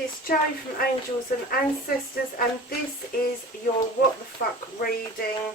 it's Jay from Angels and Ancestors, and this is your What the Fuck reading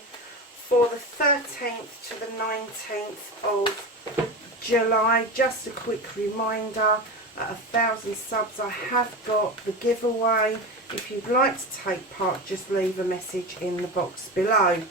for the 13th to the 19th of July. Just a quick reminder, at 1,000 subs I have got the giveaway. If you'd like to take part, just leave a message in the box below.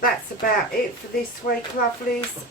That's about it for this week, lovelies.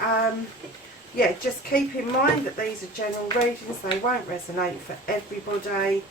Yeah, just keep in mind that these are general readings. They won't resonate for everybody.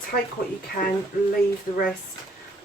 Take what you can, leave the rest.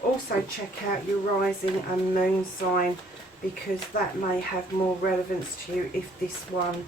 Also check out your rising and moon sign, because that may have more relevance to you if this one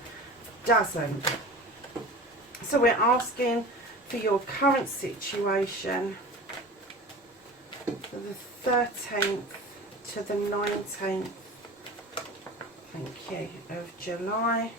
doesn't. So we're asking for your current situation for the 13th to the 19th, thank you, of July.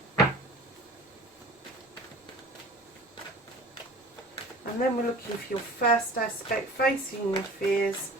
And then we're looking for your first aspect, facing your fears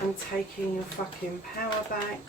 and taking your fucking power back.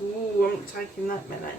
Ooh, I'm not taking that many.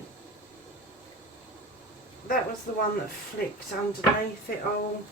That was the one that flicked underneath it all.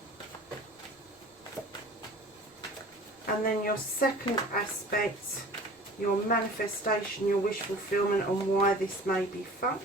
And then your second aspect, your manifestation, your wish fulfillment, and why this may be fucked.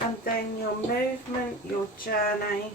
And then your movement, your journey,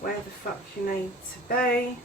where the fuck you need to be.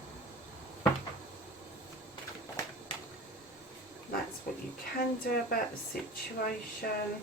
That's what you can do about the situation.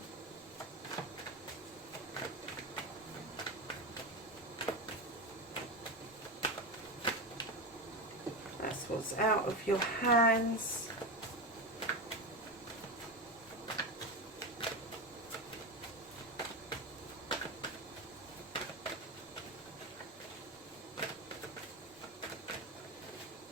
That's what's out of your hands.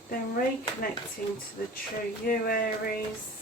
Then reconnecting to the true you, Aries.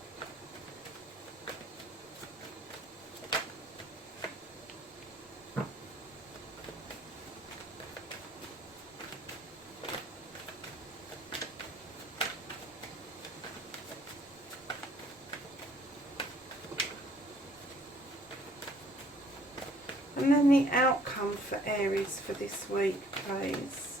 And then the outcome for Aries for this week, please.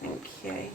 Thank you.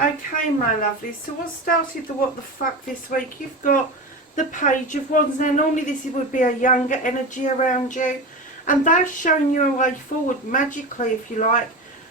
Okay, my lovely. So what started the what the fuck this week? You've got the Page of Wands. Now, normally this would be a younger energy around you, and they're showing you a way forward magically, if you like.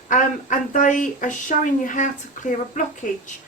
And they are showing you how to clear a blockage.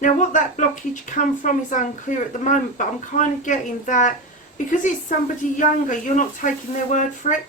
Now, what that blockage come from is unclear at the moment, but I'm kind of getting that because it's somebody younger, you're not taking their word for it.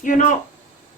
You're not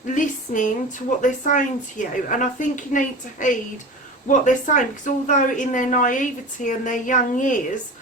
listening to what they're saying to you, and I think you need to heed what they're saying, because although in their naivety and their young years,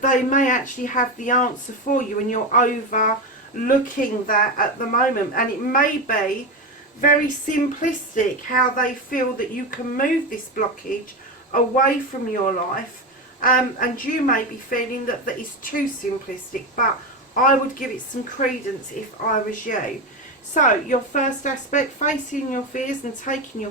they may actually have the answer for you, and you're overlooking that at the moment. And it may be very simplistic how they feel that you can move this blockage away from your life, and you may be feeling that is too simplistic, but I would give it some credence if I was you. So your first aspect, facing your fears and taking your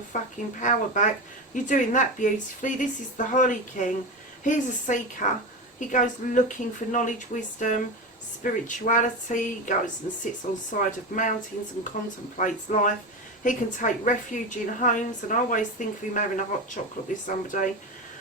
fucking power back, you're doing that beautifully. This is the Holy King. He's a seeker. He goes looking for knowledge, wisdom, spirituality. He goes and sits on the side of mountains and contemplates life. He can take refuge in homes, and I always think of him having a hot chocolate with somebody.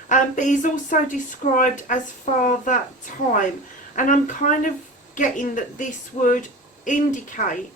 But he's also described as Father Time, and I'm kind of getting that this would indicate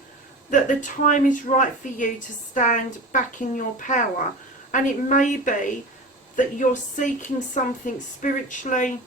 that the time is right for you to stand back in your power. And it may be that you're seeking something spiritually,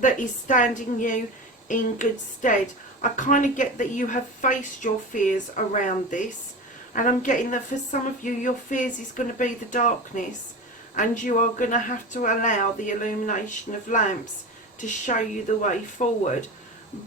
that is standing you in good stead. I kind of get that you have faced your fears around this, and I'm getting that for some of you, your fears is going to be the darkness, and you are going to have to allow the illumination of lamps to show you the way forward.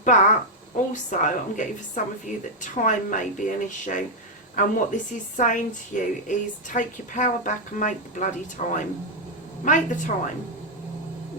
But also, I'm getting for some of you that time may be an issue, and what this is saying to you is take your power back and make the bloody time. Make the time.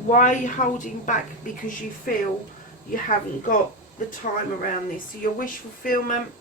Why are you holding back? Because you feel you haven't got the time around this. So your wish fulfillment,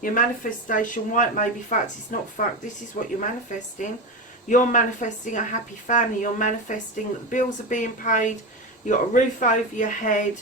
your manifestation, why it may be fact, it's not fact, this is what you're manifesting. You're manifesting a happy family. You're manifesting that the bills are being paid, you've got a roof over your head,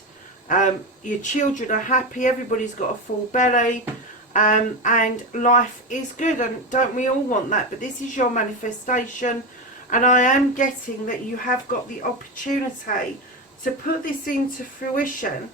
your children are happy, everybody's got a full belly, and life is good. And don't we all want that? But this is your manifestation, and I am getting that you have got the opportunity to put this into fruition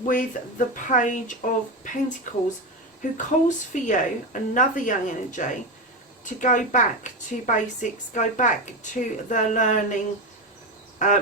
with the Page of Pentacles, who calls for you, another young energy, to go back to basics, go back to the learning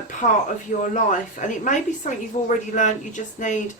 part of your life. And it may be something you've already learned, you just need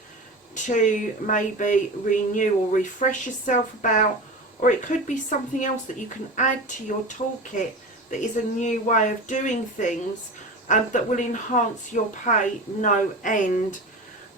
to maybe renew or refresh yourself about, or it could be something else that you can add to your toolkit that is a new way of doing things that will enhance your pay no end.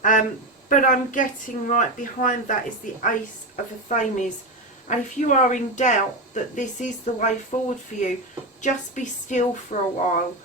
But I'm getting right behind that is the Ace of Athames. And if you are in doubt that this is the way forward for you, just be still for a while.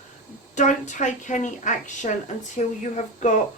Don't take any action until you have got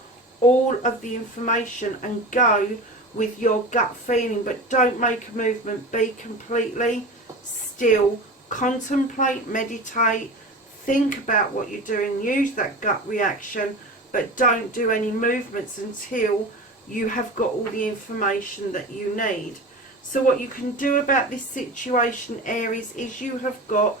all of the information, and go with your gut feeling. But don't make a movement. Be completely still. Contemplate, meditate, think about what you're doing. Use that gut reaction, but don't do any movements until you have got all the information that you need. So what you can do about this situation, Aries, is you have got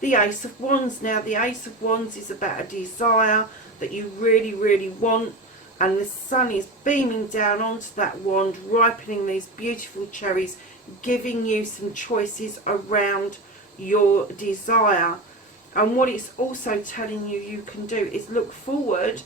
the Ace of Wands. Now, the Ace of Wands is about a desire that you really, really want, and the sun is beaming down onto that wand, ripening these beautiful cherries, giving you some choices around your desire. And what it's also telling you you can do is look forward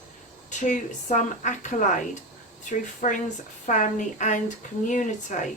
to some accolade through friends, family and community.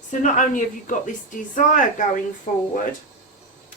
So not only have you got this desire going forward,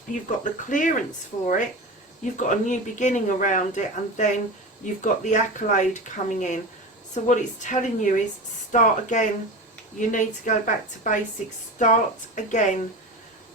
you've got the clearance for it, you've got a new beginning around it, and then you've got the accolade coming in. So what it's telling you is start again. You need to go back to basics. Start again.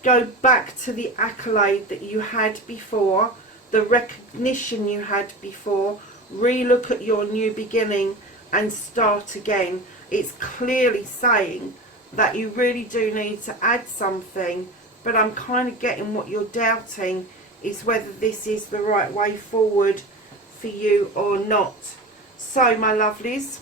Go back to the accolade that you had before, the recognition you had before. Relook at your new beginning and start again. It's clearly saying that you really do need to add something, but I'm kind of getting what you're doubting is whether this is the right way forward for you or not. So my lovelies,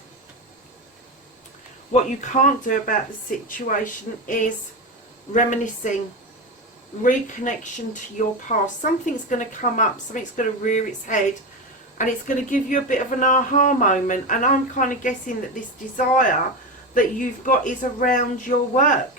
what you can't do about the situation is reminiscing, reconnection to your past. Something's going to come up, something's going to rear its head, and it's going to give you a bit of an aha moment. And I'm kind of guessing that this desire that you've got is around your work.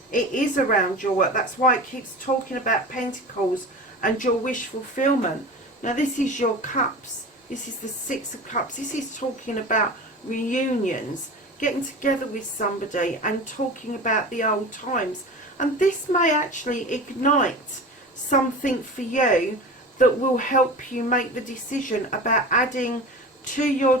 It is around your work. That's why it keeps talking about Pentacles and your wish fulfillment. Now this is your cups. This is the Six of Cups. This is talking about reunions, getting together with somebody and talking about the old times. And this may actually ignite something for you that will help you make the decision about adding to your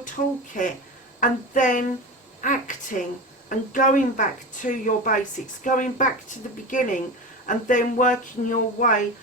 toolkit, and then acting and going back to your basics, going back to the beginning, and then working your way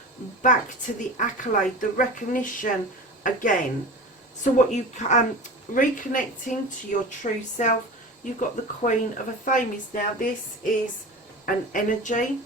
back to the accolade, the recognition again. So what you reconnecting to your true self, you've got the Queen of Athames. Now this is an energy,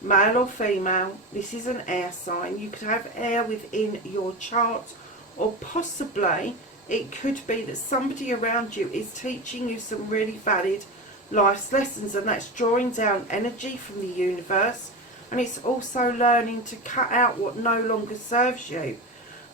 male or female. This is an air sign. You could have air within your chart, or possibly it could be that somebody around you is teaching you some really valid life's lessons, and that's drawing down energy from the universe, and it's also learning to cut out what no longer serves you.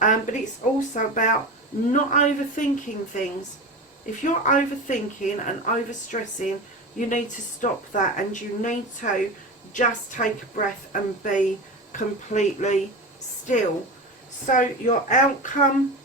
But it's also about not overthinking things. If you're overthinking and overstressing, you need to stop that, and you need to just take a breath and be completely still. So your outcome,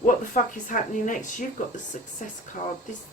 what the fuck is happening next? You've got the success card. This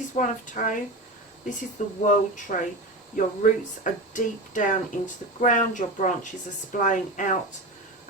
is one of two. This is the world tree. Your roots are deep down into the ground. Your branches are splaying out.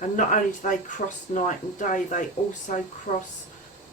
And not only do they cross night and day, they also cross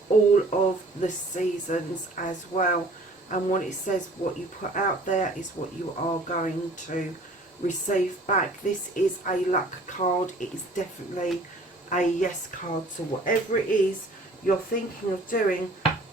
all of the seasons as well. And what it says, what you put out there is what you are going to receive back. This is a luck card. It is definitely a yes card. So whatever it is you're thinking of doing,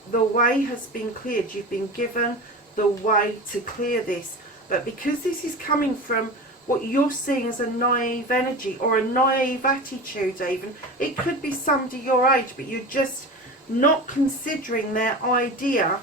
the way has been cleared. You've been given the way to clear this. But because this is coming from what you're seeing as a naive energy or a naive attitude even, it could be somebody your age, but you're just not considering their idea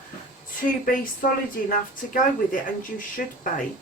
to be solid enough to go with it, and you should be.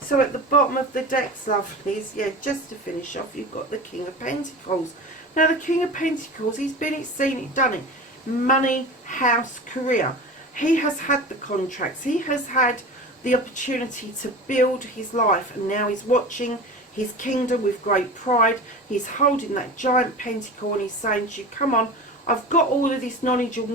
So at the bottom of the decks, lovelies, yeah, just to finish off, you've got the King of Pentacles. Now the King of Pentacles, he's been it, seen it, done it. Money, house, career. He has had the contracts. He has had the opportunity to build his life, and now he's watching his kingdom with great pride. He's holding that giant pentacle and he's saying to you, come on, I've got all of this knowledge and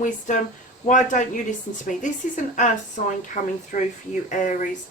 wisdom. Why don't you listen to me? This is an earth sign coming through for you, Aries.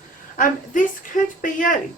This could be you.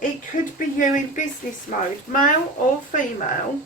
It could be you in business mode, male or female.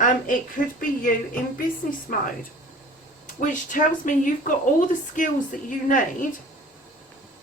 It could be you in business mode, which tells me you've got all the skills that you need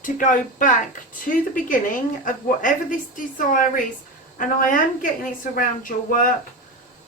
to go back to the beginning of whatever this desire is. And I am getting it's around your work,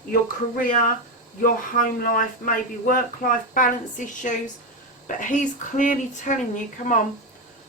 your career, your home life, maybe work-life balance issues. But he's clearly telling you, come on,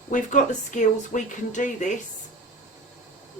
we've got the skills, we can do this.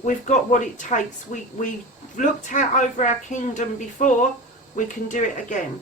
We've got what it takes. We looked out over our kingdom before, we can do it again.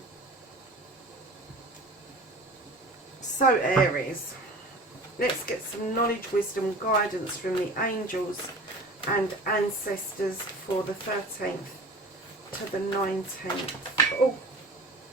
So Aries, let's get some knowledge, wisdom, guidance from the angels and ancestors for the 13th to the 19th. Oh,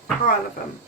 pile of them.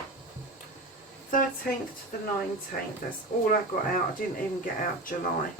13th to the 19th. That's all I got out. I didn't even get out July.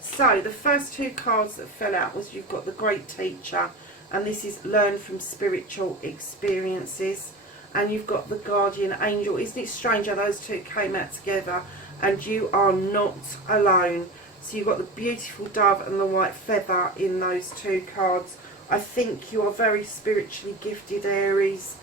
So the first two cards that fell out was you've got the Great Teacher, and this is learn from spiritual experiences. And you've got the Guardian Angel. Isn't it strange how those two came out together? And you are not alone. So you've got the beautiful dove and the white feather in those two cards. I think you are very spiritually gifted, Aries.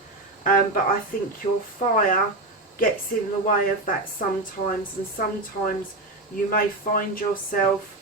But I think your fire gets in the way of that sometimes. And sometimes you may find yourself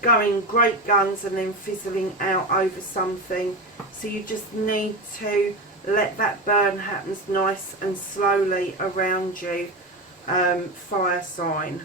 going great guns and then fizzling out over something. So you just need to let that burn happen nice and slowly around you, fire sign.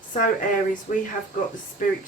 So Aries, we have got the spirit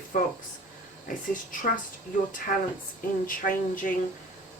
fox. It says trust your talents in changing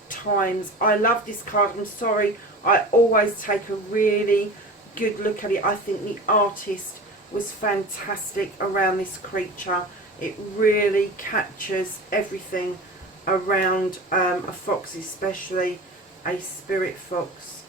times. I love this card. I'm sorry, I always take a really good look at it. I think the artist was fantastic around this creature. It really captures everything around a fox, especially a spirit fox.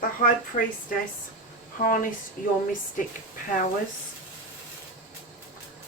The High Priestess, harness your mystic powers.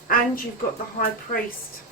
And you've got the High Priest.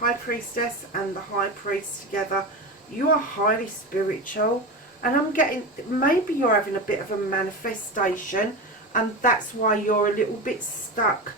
High Priestess and the High Priest together. You are highly spiritual, and I'm getting maybe you're having a bit of a manifestation, and that's why you're a little bit stuck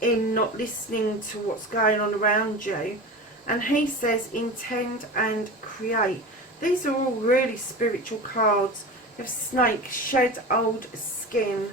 in not listening to what's going on around you. And he says intend and create. These are all really spiritual cards. You have Snake, shed old skin.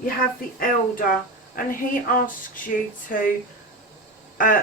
You have the Elder, and he asks you to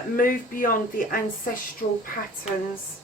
move beyond the ancestral patterns.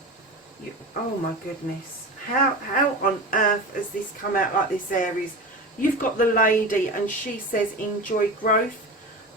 Oh my goodness. How on earth has this come out like this, Aries? You've got the Lady, and she says enjoy growth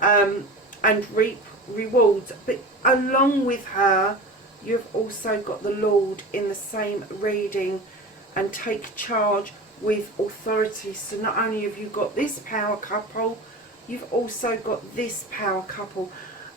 and reap rewards. But along with her, you've also got the Lord in the same reading, and take charge with authority. So not only have you got this power couple, you've also got this power couple.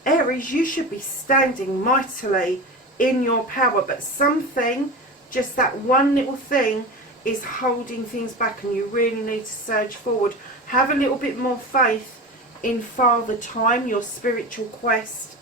Aries, you should be standing mightily in your power, but something, just that one little thing, is holding things back, and you really need to surge forward. Have a little bit more faith in Father Time, your spiritual quest,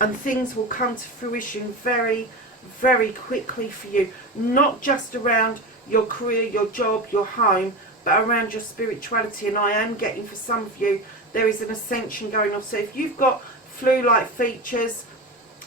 and things will come to fruition very, very quickly for you, not just around your career, your job, your home, but around your spirituality. And I am getting, for some of you, there is an ascension going on. So if you've got flu-like features,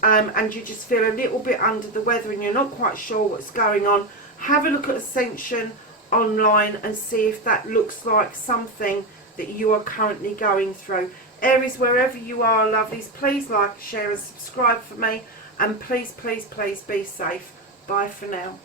and you just feel a little bit under the weather and you're not quite sure what's going on, have a look at Ascension online and see if that looks like something that you are currently going through. Aries, wherever you are, lovelies, please like, share and subscribe for me, and please, please, please be safe. Bye for now.